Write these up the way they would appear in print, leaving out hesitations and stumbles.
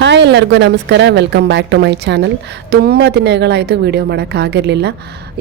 Hi ಎಲ್ಲರಿಗೂ ನಮಸ್ಕಾರ, welcome back to my channel. ತುಂಬ ದಿನಗಳಾಯಿತು ವಿಡಿಯೋ ಮಾಡೋಕ್ಕಾಗಿರಲಿಲ್ಲ.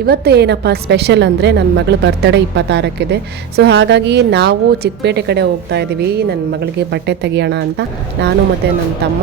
ಇವತ್ತು ಏನಪ್ಪ ಸ್ಪೆಷಲ್ ಅಂದರೆ ನನ್ನ ಮಗಳ ಬರ್ತ್ಡೇ 26ಕ್ಕಿದೆ. ಸೊ ಹಾಗಾಗಿ ನಾವು ಚಿಕ್ಕಪೇಟೆ ಕಡೆ ಹೋಗ್ತಾ ಇದ್ದೀವಿ ನನ್ನ ಮಗಳಿಗೆ ಬಟ್ಟೆ ತೆಗಿಯೋಣ ಅಂತ. ನಾನು ಮತ್ತು ನನ್ನ ತಮ್ಮ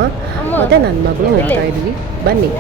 ಮತ್ತು ನನ್ನ ಮಗಳು ಹೋಗ್ತಾ ಇದ್ದೀವಿ. ಬನ್ನಿ.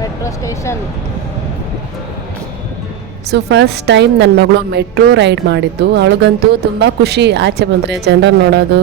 Metro station. So first time ನನ್ನ ಮಗಳು ಮೆಟ್ರೋ ರೈಡ್ ಮಾಡಿದ್ದು. ಅವಳಿಗಂತೂ ತುಂಬ ಖುಷಿ. ಆಚೆ ಬಂದರೆ ಜನರನ್ನು ನೋಡೋದು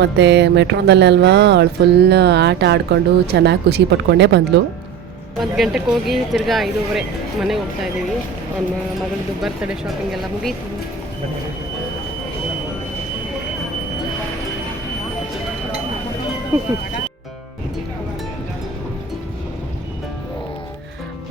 ಮತ್ತು ಮೆಟ್ರೋದಲ್ಲಲ್ವಾ, ಅವಳು ಫುಲ್ ಆಟ ಆಡಿಕೊಂಡು ಚೆನ್ನಾಗಿ ಖುಷಿ ಪಟ್ಕೊಂಡೇ ಬಂದಳು. 1 ಗಂಟೆಗೆ ಹೋಗಿ ತಿರ್ಗಾ 5:30 ಮನೆಗೆ ಹೋಗ್ತಾ ಇದ್ದೀವಿ. ಅವನ ಮಗಳದ್ದು ಬರ್ತ್ಡೇ ಶಾಪಿಂಗ್ ಎಲ್ಲ ಮುಗೀತು.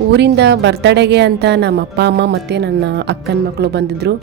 ಊರಿಂದ ಬರ್ತಡೇಗೆ ಅಂತ ನಮ್ಮ ಅಪ್ಪ ಅಮ್ಮ ಮತ್ತು ನನ್ನ ಅಕ್ಕನ ಮಕ್ಕಳು ಬಂದಿದ್ದರು.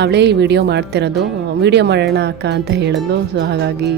ಅವಳೇ ಈ ವಿಡಿಯೋ ಮಾಡ್ತಿರೋದು. ವಿಡಿಯೋ ಮಾಡೋಣ ಅಕ್ಕ ಅಂತ ಹೇಳಿದ್ಲು. ಸೊ ಹಾಗಾಗಿ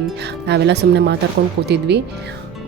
ನಾವೆಲ್ಲ ಸುಮ್ಮನೆ ಮಾತಾಡ್ಕೊಂಡು ಕೂತಿದ್ವಿ.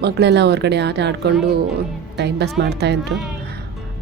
ಮಕ್ಕಳೆಲ್ಲ ಹೊರಗಡೆ ಆಟ ಆಡಿಕೊಂಡು ಟೈಮ್ ಪಾಸ್ ಮಾಡ್ತಾಯಿದ್ರು.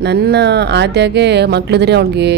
ನನ್ನ ಆದ್ಯಾಗೆ ಮಕ್ಕಳಿದ್ರೆ ಅವ್ಳಿಗೆ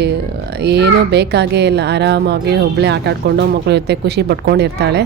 ಏನೂ ಬೇಕಾಗೇ ಇಲ್ಲ. ಆರಾಮಾಗಿ ಒಬ್ಬಳೇ ಆಟ ಆಡಿಕೊಂಡು ಮಕ್ಕಳ ಜೊತೆ ಖುಷಿ ಪಟ್ಕೊಂಡಿರ್ತಾಳೆ.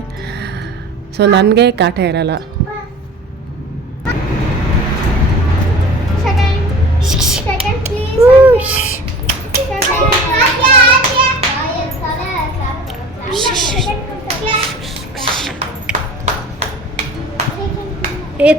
ಸೊ ನನಗೆ ಕಾಟ ಇರಲ್ಲ.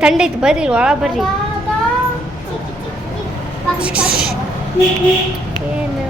ತಂಡ ಐತಿ, ಬರ್ರಿ ಒಳ ಬರ್ರಿ. ಏನು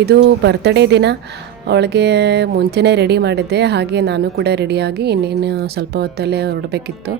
ಇದು ಬರ್ತ್ಡೇ ದಿನ. ಅವಳಿಗೆ ಮುಂಚೆನೇ ರೆಡಿ ಮಾಡಿದ್ದೆ. ಹಾಗೆ ನಾನು ಕೂಡ ರೆಡಿಯಾಗಿ ಇನ್ನೇನು ಸ್ವಲ್ಪ ಹೊತ್ತಲ್ಲೇ ಹೊರಡಬೇಕಿತ್ತು.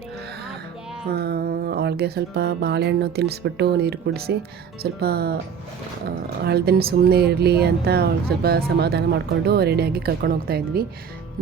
ಅವಳಿಗೆ ಸ್ವಲ್ಪ ಬಾಳೆಹಣ್ಣು ತಿನ್ನಿಸ್ಬಿಟ್ಟು ನೀರು ಕುಡಿಸಿ ಸ್ವಲ್ಪ ಹಳ್ದಿನ ಸುಮ್ಮನೆ ಇರಲಿ ಅಂತ ಅವಳಿಗೆ ಸ್ವಲ್ಪ ಸಮಾಧಾನ ಮಾಡಿಕೊಂಡು ರೆಡಿಯಾಗಿ ಕರ್ಕೊಂಡು ಹೋಗ್ತಾ ಇದ್ವಿ.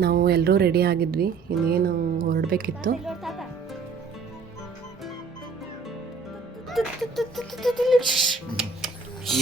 ನಾವು ಎಲ್ಲರೂ ರೆಡಿ ಆಗಿದ್ವಿ, ಇನ್ನೇನು ಹೊರಡಬೇಕಿತ್ತು.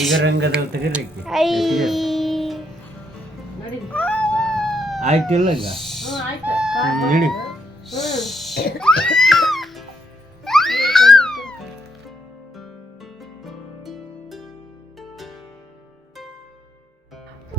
ಈಗ ರಂಗದ ತೆಗಿರಕ್ಕೆ ಆಯ್ತಿಲ್ಲ ಈಗ ಹೇಳಿ.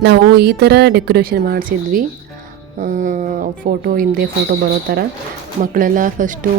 ನಾವು ಈ ಥರ ಡೆಕೋರೇಷನ್ ಮಾಡಿಸಿದ್ವಿ. ಫೋಟೋ ಹಿಂದೆ ಫೋಟೋ ಬರೋ ಥರ ಮಕ್ಕಳೆಲ್ಲ ಫಸ್ಟು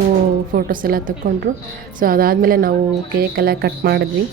ಫೋಟೋಸ್ ಎಲ್ಲ ತಗೊಂಡ್ರು. ಸೊ ಅದಾದಮೇಲೆ ನಾವು ಕೇಕೆಲ್ಲ ಕಟ್ ಮಾಡಿದ್ವಿ.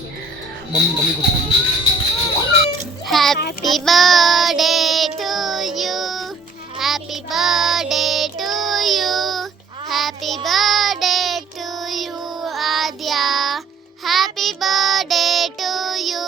Happy birthday to you, happy birthday to you, happy birthday to you Aadya, happy birthday to you,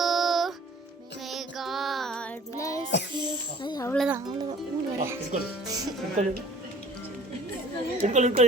may God bless you. ಅவ்வளோதான்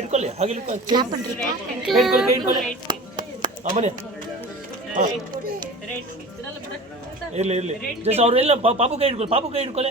ಇಟ್ಕೊಳ್ಳಿ ಹಾಗೆ ಇರ್ಲಿ ಜಸ್ಟ್ ಅವ್ರೆಲ್ಲ ಪಾಪು ಕೈ ಇಟ್ಕೊಳ್ಳಿ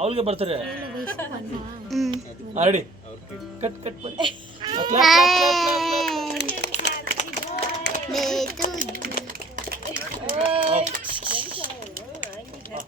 ಅವಳಿಗೆ ಬರ್ತಾರೆ. ರೆಡಿ ಕಟ್ ಮಾಡಿ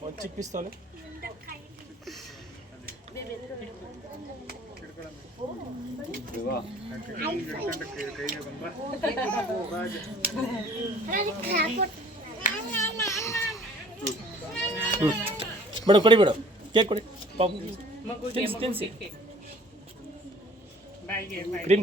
ಒಂದು ಚಿಕ್ಕ ಪಿಸ್ತೋಲೆ. ಮೇಡಮ್ ಕೊಡಿ, ಮೇಡಮ್ ಕೇಕ್ ಕೊಡಿ. ತಿನ್ಸಿ.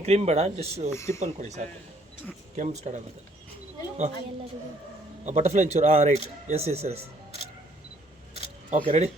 ಕ್ರೀಮ್ ಬೇಡ, ಜಸ್ಟ್ ಟಿಪ್ಪಲ್ಲಿ ಕೊಡಿ ಸಾಕು. ಕೆಮ್ಮು ಸ್ಟಾರ್ಟ್ ಆಗುತ್ತೆ. ಹಾಂ ಬಟರ್ಫ್ಲೈ ಚೂರು. ಹಾಂ ರೈಟ್. Yes okay ready.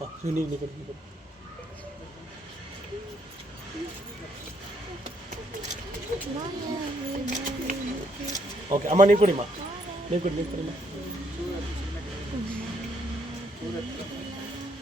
ಹಾಂ ನೀವು ಕೊಡಿ. ಓಕೆ ಅಮ್ಮ ನೀವು ಕೊಡಿಮ್ಮ. ನೀವು ಕೊಡಿಮ್ಮ.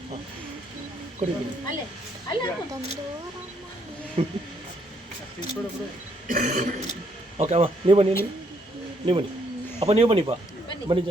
ಹಾಂ ಕೊಡಿ. ಓಕೆ ಅಮ್ಮ ನೀವು ಬನ್ನಿ. ಅಪ್ಪ ನೀವು ಬನ್ನಿಪ್ಪ, ಬನ್ನಿ ಜ.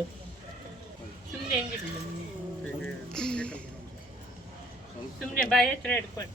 ಬಾಯಿ ಹತ್ರ ಹಿಡ್ಕೊಂಡು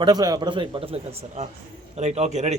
ಬಟರ್ಫ್ಲೈ ಕಲ್ಸಿ ಸರ್. ಹಾಂ ರೈಟ್. Okay ready.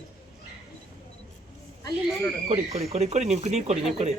ಕೊಡಿ ಕೊಡಿ ಕೊಡಿ ಕೊಡಿ ನೀವು ಕೊಡಿ ನೀವು ಕೊಡಿ.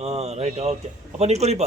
ಹಾಂ ರೈಟ್ ಓಕೆ ಅಪ್ಪ ನೀವು ಕೊಡಿಪ್ಪ.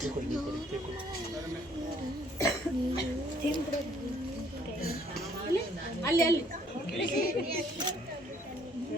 ನೀವು ಕೊಡಿ ನೀವು ಕೊಡಿ ನೀವು ಕೊಡಿ.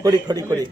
ಕೊಡಿ ಕೊಡಿ ಕೊಡಿ.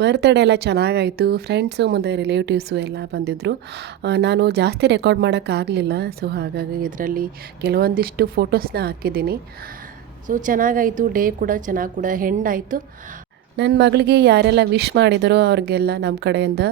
ಬರ್ತ್ಡೇ ಎಲ್ಲ ಚೆನ್ನಾಗಾಯಿತು. ಫ್ರೆಂಡ್ಸು ಮತ್ತು ರಿಲೇಟಿವ್ಸು ಎಲ್ಲ ಬಂದಿದ್ದರು. ನಾನು ಜಾಸ್ತಿ ರೆಕಾರ್ಡ್ ಮಾಡೋಕ್ಕಾಗಲಿಲ್ಲ, ಸೊ ಹಾಗಾಗಿ ಇದರಲ್ಲಿ ಕೆಲವೊಂದಿಷ್ಟು ಫೋಟೋಸ್ನ ಹಾಕಿದ್ದೀನಿ. ಸೊ ಚೆನ್ನಾಗಾಯಿತು, ಡೇ ಕೂಡ ಚೆನ್ನಾಗಿ ಹೆಂಡ್ ಆಯಿತು. ನನ್ನ ಮಗಳಿಗೆ ಯಾರೆಲ್ಲ ವಿಶ್ ಮಾಡಿದರೋ ಅವ್ರಿಗೆಲ್ಲ ನಮ್ಮ ಕಡೆಯಿಂದ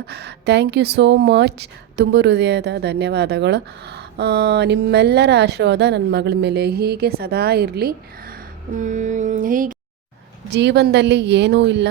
ಥ್ಯಾಂಕ್ ಯು ಸೋ ಮಚ್, ತುಂಬ ಹೃದಯದ ಧನ್ಯವಾದಗಳು. ನಿಮ್ಮೆಲ್ಲರ ಆಶೀರ್ವಾದ ನನ್ನ ಮಗಳ ಮೇಲೆ ಹೀಗೆ ಸದಾ ಇರಲಿ. ಹೀಗೆ ಜೀವನದಲ್ಲಿ ಏನೂ ಇಲ್ಲ,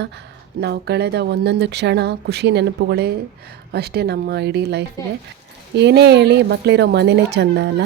ನಾವು ಕಳೆದ ಒಂದೊಂದು ಕ್ಷಣ ಖುಷಿ ನೆನಪುಗಳೇ ಅಷ್ಟೇ ನಮ್ಮ ಇಡೀ ಲೈಫಿಗೆ. ಏನೇ ಹೇಳಿ ಮಕ್ಕಳಿರೋ ಮನೆಯೇ ಚೆಂದ ಅಲ್ಲ.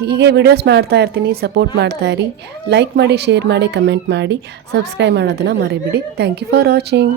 ಹೀಗೆ ವಿಡಿಯೋಸ್ ಮಾಡ್ತಾ ಇರ್ತೀನಿ, ಸಪೋರ್ಟ್ ಮಾಡ್ತಾಯಿರಿ. ಲೈಕ್ ಮಾಡಿ, ಶೇರ್ ಮಾಡಿ, ಕಮೆಂಟ್ ಮಾಡಿ, ಸಬ್ಸ್ಕ್ರೈಬ್ ಮಾಡೋದನ್ನು ಮರಿಬೇಡಿ. Thank you for watching.